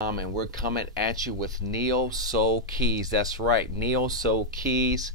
And we're coming at you with Neo Soul keys. That's right, Neo Soul keys.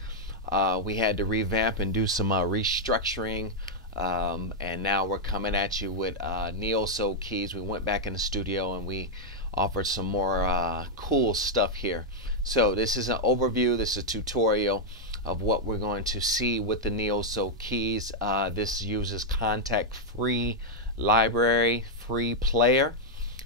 We had to revamp and do some restructuring, and now we're coming at you with Neo Soul keys. We went back in the studio and we offered some more cool stuff here. So this is an overview, this is a tutorial of what we're going to see with the Neo Soul keys. This uses Kontakt free library, free player.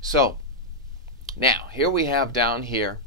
So now here we have down here,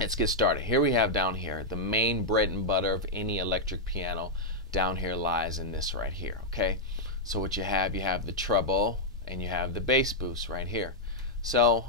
let's get started. Here we have down here the main bread and butter of any electric piano. Down here lies in this right here. Okay, so what you have the treble and you have the bass boost right here. So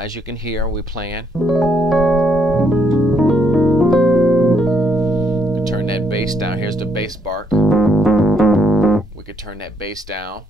as you can hear, we're playing. We could turn that bass down. Here's the bass bark. We could turn that bass down.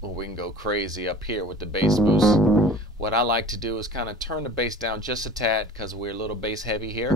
Or we can go crazy up here with the bass boost. What I like to do is kind of turn the bass down just a tad because we're a little bass heavy here.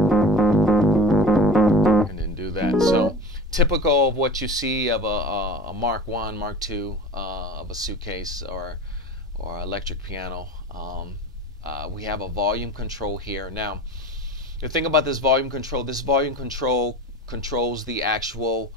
And then do that. So typical of what you see of a Mark I, Mark II of a suitcase or electric piano. We have a volume control here. Now, the thing about this volume control controls the actual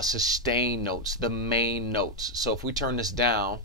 sustain notes, the main notes. So if we turn this down,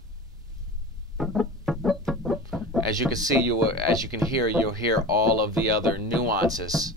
as you can see, as you can hear, you'll hear all of the other nuances.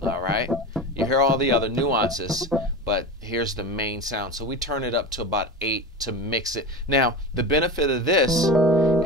All right, you hear all the other nuances, but here's the main sound. So we turn it up to about 8 to mix it. Now, the benefit of this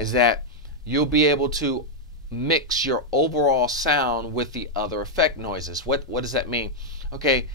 is that you'll be able to mix your overall sound with the other effect noises. What does that mean? Okay,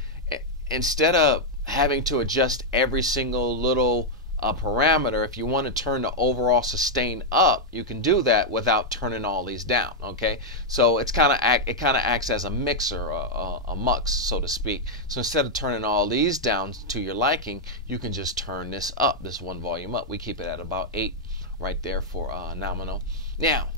instead of having to adjust every single little parameter, if you want to turn the overall sustain up, you can do that without turning all these down. Okay, so it kind of acts as a mixer, a mux, so to speak. So instead of turning all these down to your liking, you can just turn this up, this one volume up. We keep it at about 8 right there for nominal. Now,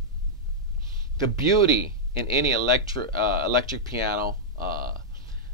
the beauty in any electric piano,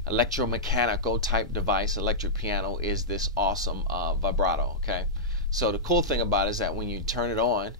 electromechanical type device, electric piano, is this awesome vibrato. Okay, so the cool thing about it is that when you turn it on,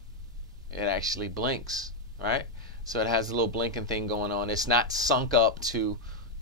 it actually blinks, right? So it has a little blinking thing going on. It's not sunk up to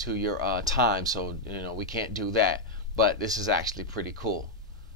your time, so we can't do that, but this is actually pretty cool.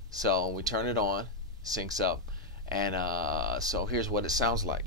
So we turn it on, syncs up, and so here's what it sounds like.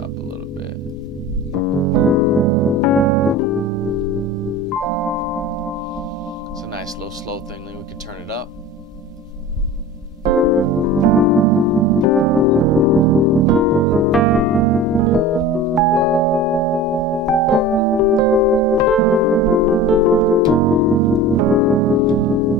Up a little bit. It's a nice little slow thing. Then we can turn it up.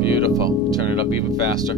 Beautiful. Turn it up even faster.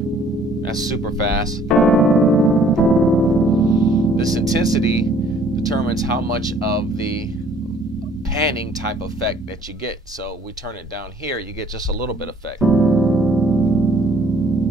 That's super fast. This intensity determines how much of the panning type effect that you get. So we turn it down here, you get just a little bit of effect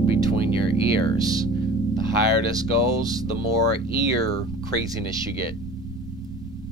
between your ears. The higher this goes, the more ear craziness you get.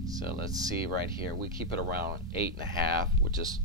So let's see right here, we keep it around 8.5, which is,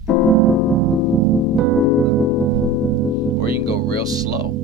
or you can go real slow.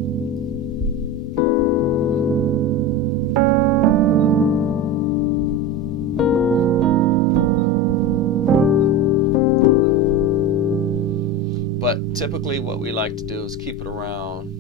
But typically what we like to do is keep it around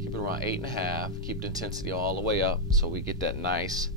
8.5, keep the intensity all the way up so we get that nice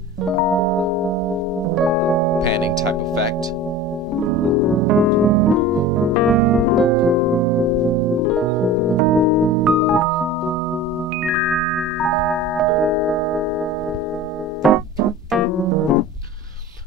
panning type effect.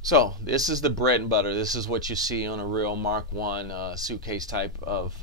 So this is the bread and butter. This is what you see on a real Mark I suitcase type of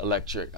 electric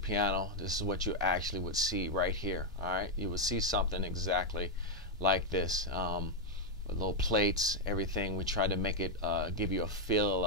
piano. This is what you actually would see right here. All right, you would see something exactly like this, with little plates, everything. We try to make it give you a feel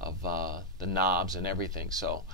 of the knobs and everything. So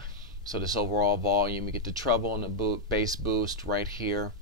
this overall volume, you get the treble and the bass boost right here.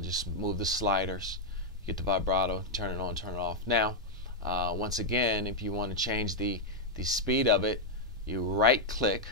Just move the sliders. Get the vibrato, turn it on, turn it off. Now, once again, if you want to change the speed of it, you right click,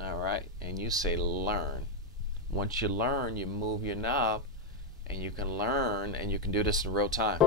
all right, and you say learn. Once you learn, you move your knob and you can learn, and you can do this in real time.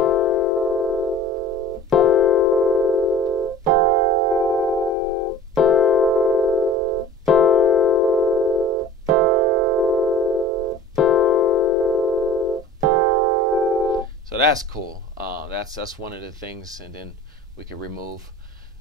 So that's cool. That's one of the things, and then we can remove.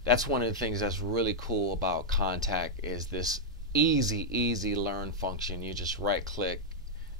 That's one of the things that's really cool about Kontakt is this easy learn function. You just right click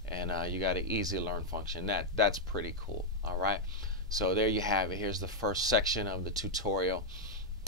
and you got an easy learn function. That's pretty cool. All right, so there you have it. Here's the first section of the tutorial,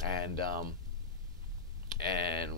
and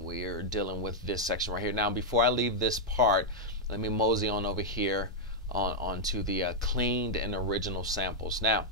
we're dealing with this section right here. Now before I leave this part, let me mosey on over here onto the cleaned and original samples. Now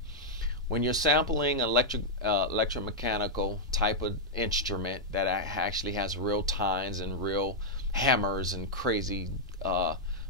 when you're sampling electromechanical type of instrument that actually has real tines and real hammers and crazy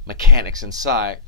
mechanics inside,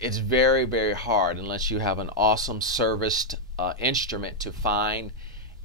it's very hard unless you have an awesome serviced instrument to find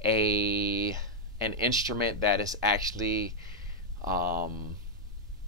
an instrument that is actually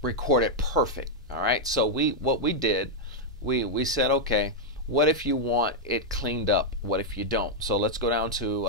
recorded perfect. All right, so what we did, we said, okay, what if you want it cleaned up? What if you don't? So let's go down to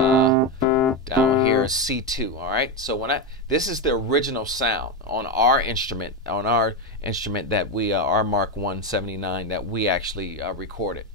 down here C2. All right. So this is the original sound on our instrument that we our Mark 179 that we actually recorded.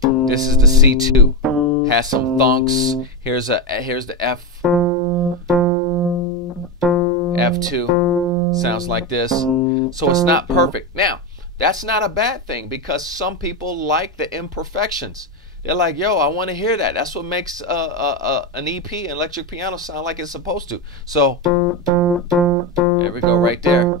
This is the C2. Has some thunks. Here's the F2. Sounds like this. So it's not perfect. Now that's not a bad thing, because some people like the imperfections. They're like, yo, I want to hear that. That's what makes an EP, an electric piano, sound like it's supposed to. So there we go right there.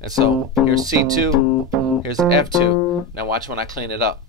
And so here's C2, here's F2. Now watch when I clean it up.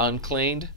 Uncleaned.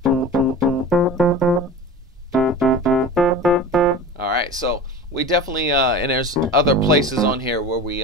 All right, so we definitely, and there's other places on here where we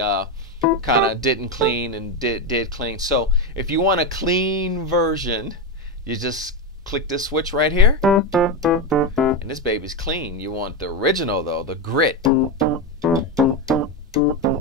kind of didn't clean and did clean. So if you want a clean version, you just click this switch right here, and this baby's clean. You want the original though, the grit.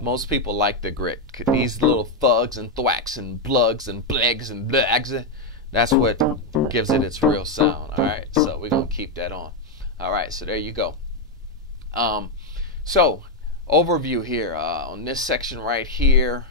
Most people like the grit. These little thugs and thwacks and blugs and blegs and blags, that's what gives it its real sound. All right, so we're gonna keep that on. All right, so there you go. So overview here on this section right here,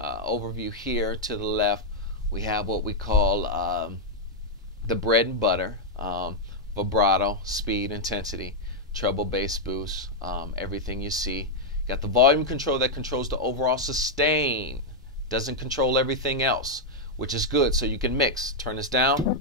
overview here to the left, we have what we call the bread and butter, vibrato, speed, intensity, treble, bass, boost, everything you see. You got the volume control that controls the overall sustain, doesn't control everything else, which is good, so you can mix. Turn this down,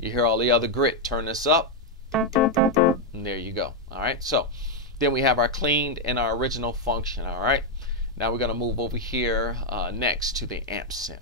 you hear all the other grit. Turn this up, and there you go. All right, so then we have our cleaned and our original function. All right, now we're going to move over here next to the amp sim.